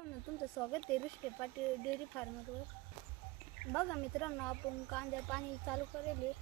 तुमचं स्वागत आहे ऋषी पाटील डेअरी फार्मरवर. बघा मित्रांनो, आपण कांद्या पाणी चालू करेल.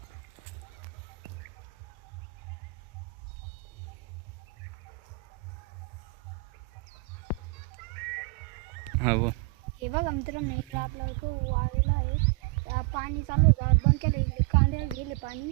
हे बघा मित्रांनो, इकडं आपला गहू आलेला आहे. पाणी चालू होतं, बंद केलं. इकडे कांद्या गेले पाणी.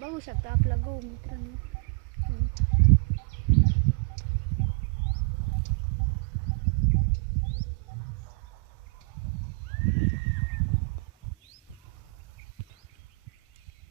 बघू शकता आपला गहू मित्रांनो.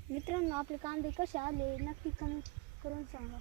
मित्रांनो, आपले कांदे कसे आले नक्की कमेंट करून सांगा.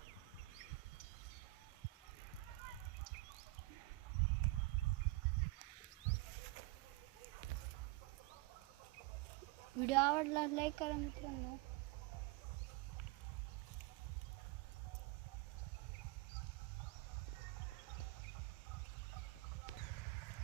व्हिडिओ आवडला लाईक करा मित्रांनो.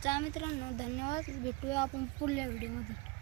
चला मित्रांनो, धन्यवाद. भेटूया आपण पुढल्या व्हिडिओमध्ये.